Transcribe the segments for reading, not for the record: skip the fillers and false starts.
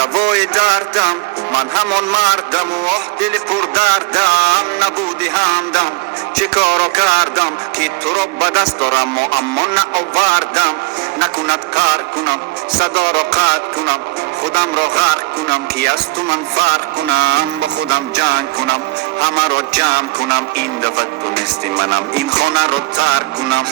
دوای دردم، من همان مردم و دل پر دردم، نبودی همدم چه کارو کردم که تو رو به دست دارم و اما نآوردم. نکند کار کنم صدا رو قطع کنم، خودم رو غرق کنم که از تو من فرق کنم، با خودم جنگ کنم همه رو جمع کنم، این دفعه تو نیستی منم این خانه رو ترک کنم.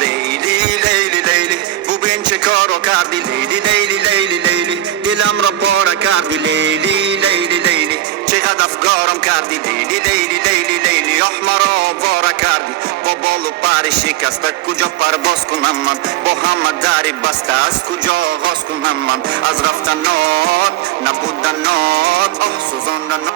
لیلی لیلی لیلی ببین چه کارو کردی، لیلی لیلی لیلی لیلی دلم رو پاره کردی، لیلی لیلی لیلی چه هدفگارم کردی، لیلی لیلی لیلی لیلی احمر آواره کردی، با بال و پر شکسته کجا پرواز کنم من، با همه دری بسته از کجا آغاز کنم من، از رفتنات نبودنات آه سوزاندن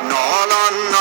نالان